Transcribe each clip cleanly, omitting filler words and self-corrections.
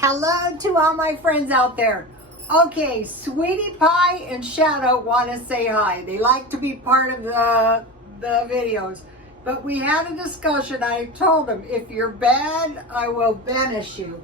Hello to all my friends out there. Okay, Sweetie Pie and Shadow want to say hi. They like to be part of the videos. But we had a discussion. I told them, if you're bad, I will banish you.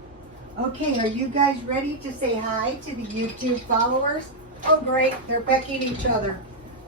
Okay, are you guys ready to say hi to the YouTube followers? Oh, great. They're pecking each other.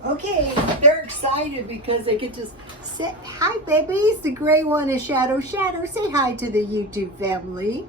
Okay, they're excited because they get to say, hi, babies. The gray one is Shadow. Shadow, say hi to the YouTube family.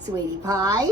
Sweetie Pie,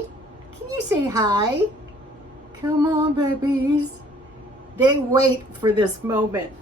can you say hi? Come on, babies. They wait for this moment.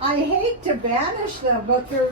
I hate to banish them, but they're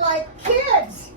like kids.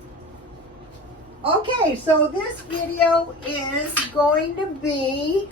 Okay, so this video is going to be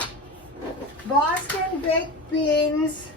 Boston baked beans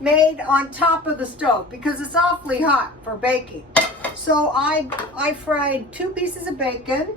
made on top of the stove because it's awfully hot for baking. So I fried 2 pieces of bacon.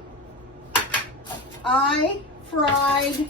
I fried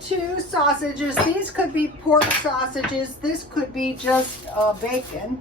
2 sausages. These could be pork sausages. This could be just bacon.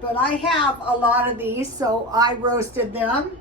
But I have a lot of these, so I roasted them.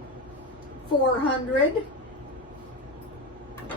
400.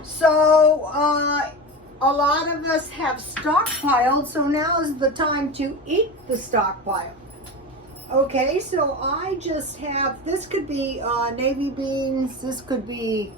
So a lot of us have stockpiled, so now is the time to eat the stockpile. Okay, so I just have, this could be navy beans, this could be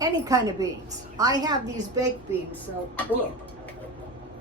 any kind of beans. I have these baked beans, so look.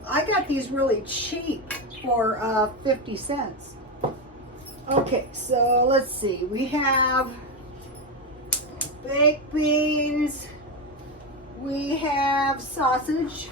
I got these really cheap for 50 cents. Okay, so let's see. We have baked beans. We have sausage.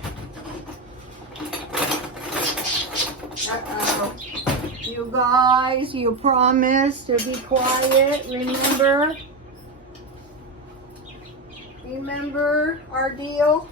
Uh-oh. You guys, you promised to be quiet. Remember our deal?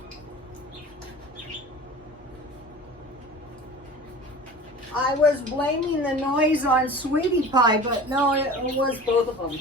I was blaming the noise on Sweetie Pie, but no, it was both of them.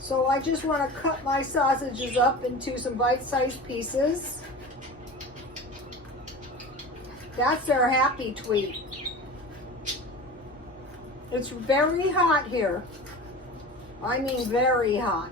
So I just want to cut my sausages up into some bite-sized pieces. That's their happy tweet. It's very hot here. I mean very hot.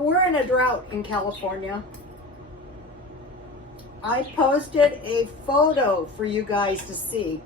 We're in a drought in California. I posted a photo for you guys to see.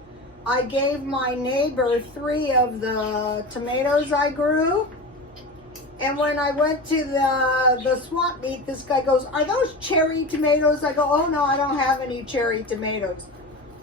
I gave my neighbor 3 of the tomatoes I grew. And when I went to the swap meet, this guy goes, "Are those cherry tomatoes?" I go, "Oh no, I don't have any cherry tomatoes."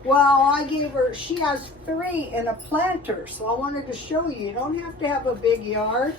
Well, I gave her, she has 3 in a planter, so I wanted to show you. You don't have to have a big yard.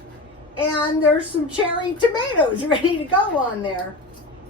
And there's some cherry tomatoes ready to go on there.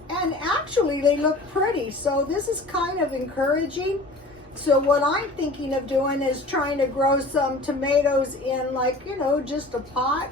And actually, they look pretty, so this is kind of encouraging. So what I'm thinking of doing is trying to grow some tomatoes in, like, you know, just a pot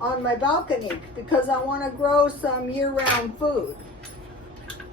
on my balcony because I want to grow some year-round food.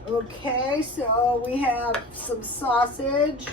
Okay, so we have some sausage.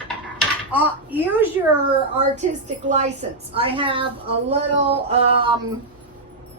Use your artistic license. I have a little,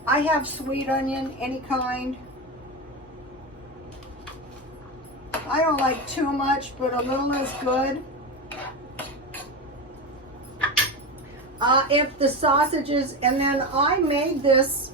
I have sweet onion, any kind. I don't like too much, but a little is good. If the sausages, and then I made this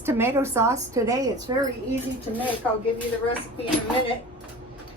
tomato sauce today. It's very easy to make. I'll give you the recipe in a minute.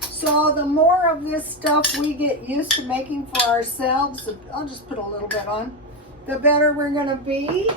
So the more of this stuff we get used to making for ourselves, I'll just put a little bit on, the better we're gonna be.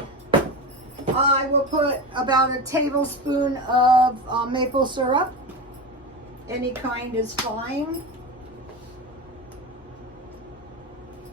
I will put about a tablespoon of maple syrup. Any kind is fine.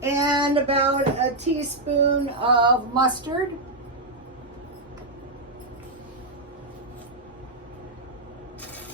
And about a teaspoon of mustard.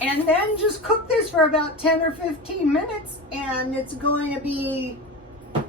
And then just cook this for about 10 or 15 minutes and it's going to be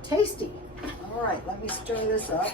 tasty. All right, let me stir this up.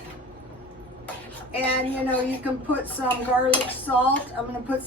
And you know, you can put some garlic salt. I'm going to put,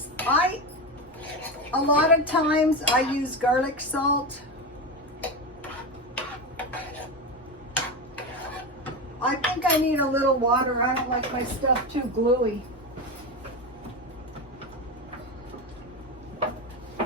a lot of times I use garlic salt. I think I need a little water. I don't like my stuff too gluey.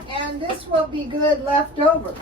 And this will be good left over.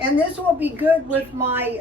And this will be good with my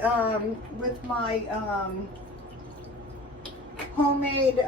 homemade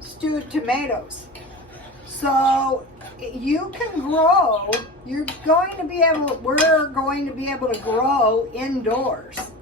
stewed tomatoes. So you can grow, we're going to be able to grow indoors.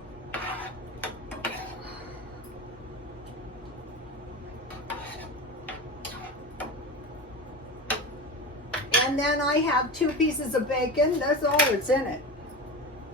And then I have 2 pieces of bacon. That's all that's in it.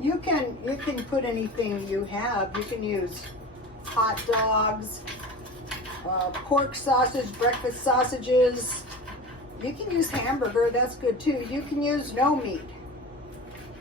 You can put anything you have. You can use hot dogs, pork sausage, breakfast sausages. You can use hamburger. That's good too. You can use no meat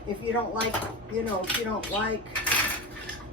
if you don't like, if you don't like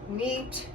meat.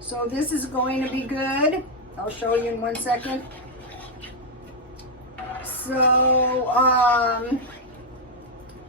So this is going to be good. I'll show you in 1 second. So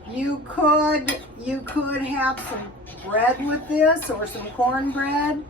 you could have some bread with this or some cornbread,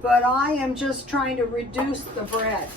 but I am just trying to reduce the bread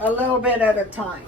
a little bit at a time.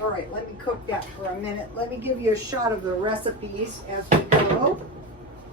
All right, let me cook that for a minute. Let me give you a shot of the recipes as we go.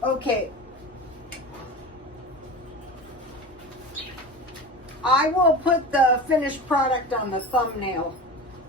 Okay. I will put the finished product on the thumbnail.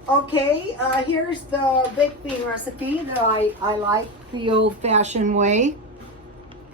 Okay, here's the baked bean recipe that I like the old-fashioned way.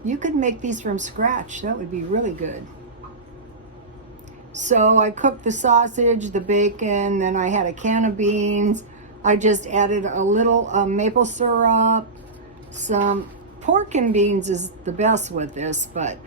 You could make these from scratch. That would be really good. So I cooked the sausage, the bacon, then I had a can of beans. I just added a little maple syrup. Some pork and beans is the best with this, but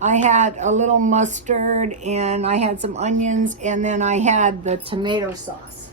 I had a little mustard and I had some onions, and then I had the tomato sauce.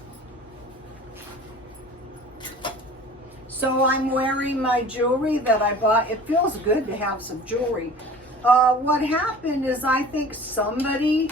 So I'm wearing my jewelry that I bought. It feels good to have some jewelry. What happened is I think somebody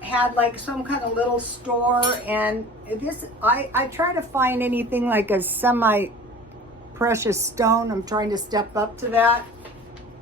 had like some kind of little store, and this I try to find anything like a semi-precious stone. I'm trying to step up to that.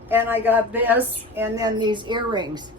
And I got this and then these earrings.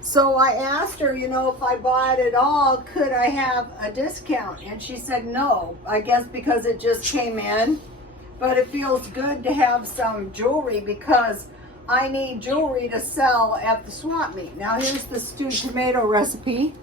So I asked her, if I bought it all, could I have a discount? And she said no, I guess because it just came in. But it feels good to have some jewelry because I need jewelry to sell at the swap meet. Now here's the stewed tomato recipe.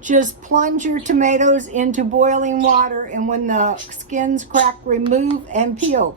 Just plunge your tomatoes into boiling water, and when the skins crack, remove and peel.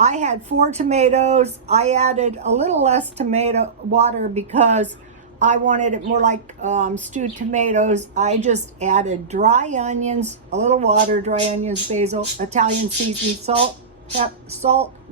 I had 4 tomatoes. I added a little less tomato water because I wanted it more like stewed tomatoes. I just added dry onions, a little water, dry onions, basil, Italian seasoning, salt,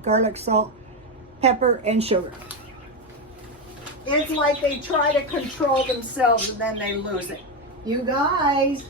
garlic salt, pepper, and sugar. It's like they try to control themselves and then they lose it. You guys.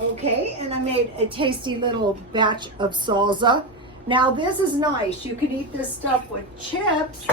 Okay, and I made a tasty little batch of salsa. Now this is nice. You can eat this stuff with chips,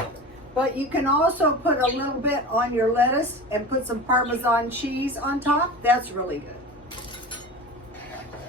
but you can also put a little bit on your lettuce and put some Parmesan cheese on top. That's really good.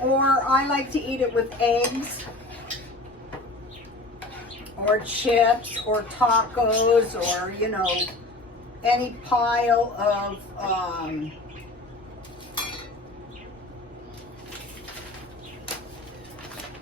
Or I like to eat it with eggs, or chips, or tacos, or any pile of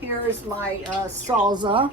here's my salsa.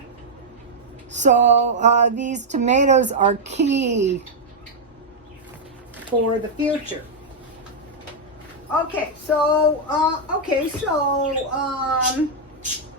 So these tomatoes are key for the future. Okay, so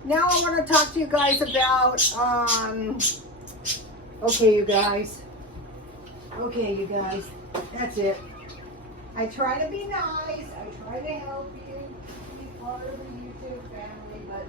now I want to talk to you guys about okay you guys, that's it. I try to be nice, I try to help you be part of the YouTube family, but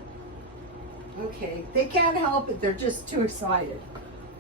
okay, they can't help it. They're just too excited.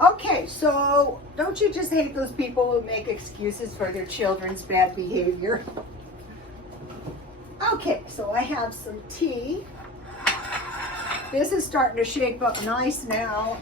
Okay, so don't you just hate those people who make excuses for their children's bad behavior? Okay, so I have some tea. This is starting to shape up nice now.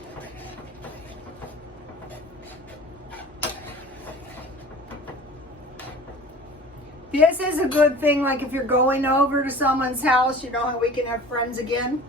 This is a good thing, like if you're going over to someone's house, how we can have friends again.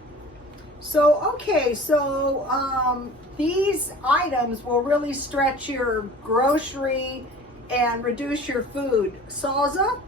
So, okay, so these items will really stretch your grocery and reduce your food. Salsa,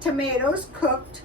tomatoes cooked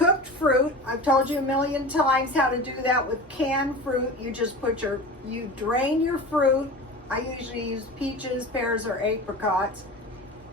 cooked fruit. I've told you a million times how to do that with canned fruit. You just you drain your fruit. I usually use peaches, pears, or apricots.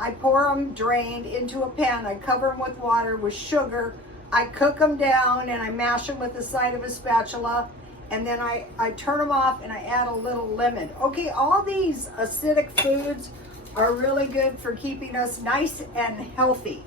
I pour them drained into a pan. I cover them with water with sugar. I cook them down and I mash them with the side of a spatula. And then I turn them off and I add a little lemon. Okay, all these acidic foods are really good for keeping us nice and healthy.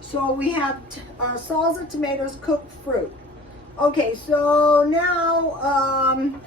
So we have salsa, tomatoes, cooked fruit. Okay, so now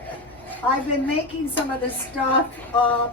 I've been making some of this stuff.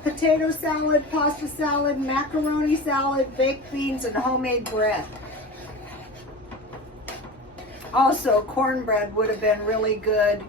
Potato salad, pasta salad, macaroni salad, baked beans, and homemade bread. Also, cornbread would have been really good.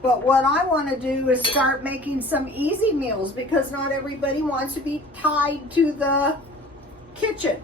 But what I want to do is start making some easy meals because not everybody wants to be tied to the kitchen.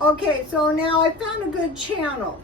Okay, so now I found a good channel.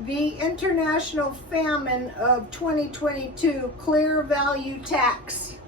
The International Famine of 2022 Clear Value Tax.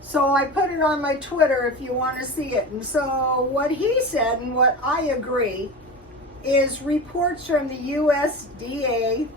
So I put it on my Twitter if you want to see it. And so what he said, and what I agree, is reports from the USDA,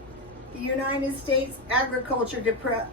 the United States Agriculture Department,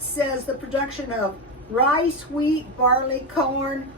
says the production of rice, wheat, barley, corn,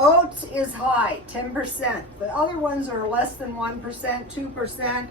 oats is high, 10%. The other ones are less than 1%, 2%.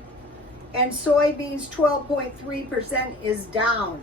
And soybeans, 12.3% is down.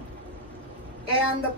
And the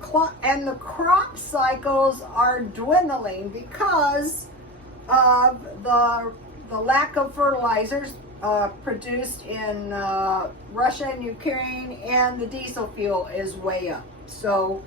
crop cycles are dwindling because of the lack of fertilizers produced in Russia and Ukraine, and the diesel fuel is way up. So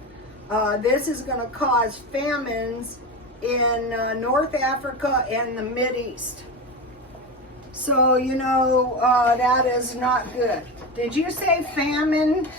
this is going to cause famines in North Africa and the Mideast. So, you know, that is not good. Did you say famine?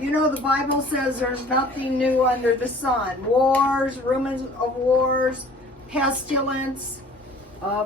You know, the Bible says there's nothing new under the sun. Wars, rumors of wars, pestilence,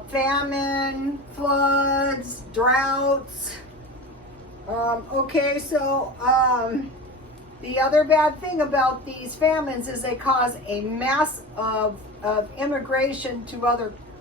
famine, floods, droughts. Okay, so the other bad thing about these famines is they cause a mass of immigration to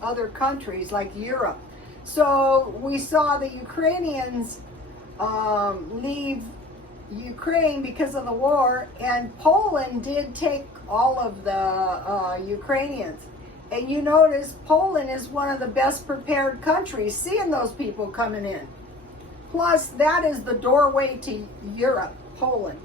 other countries like Europe. So we saw the Ukrainians leave Ukraine because of the war, and Poland did take all of the Ukrainians. And you notice Poland is one of the best prepared countries, seeing those people coming in. Plus, that is the doorway to Europe, Poland.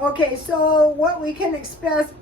Okay, so what we can expect,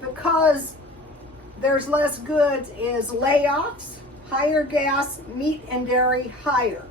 because there's less goods, is layoffs, higher gas, meat and dairy higher.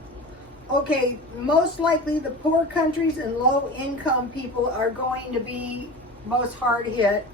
Okay, most likely the poor countries and low-income people are going to be most hard hit.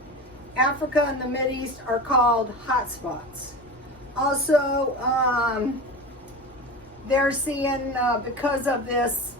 Africa and the Mideast are called hotspots. Also, they're seeing, because of this,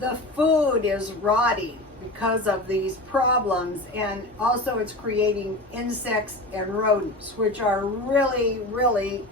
the food is rotting because of these problems, and also it's creating insects and rodents, which are really, really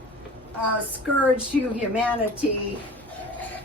scourge to humanity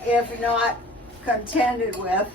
if not contended with.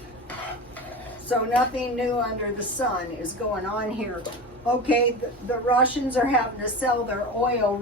So nothing new under the sun is going on here. Okay, the Russians are having to sell their oil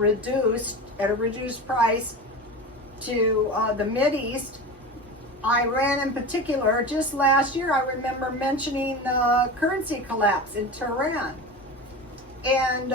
at a reduced price to the Mideast. Iran in particular, just last year I remember mentioning the currency collapse in Tehran. And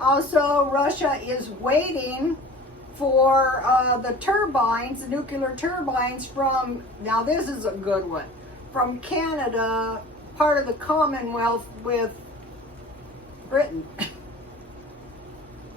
also Russia is waiting for the turbines, the nuclear turbines from, now this is a good one, from Canada, part of the Commonwealth with Britain.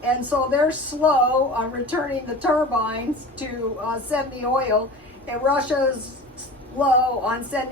And so they're slow on returning the turbines to send the oil, and Russia's slow on sending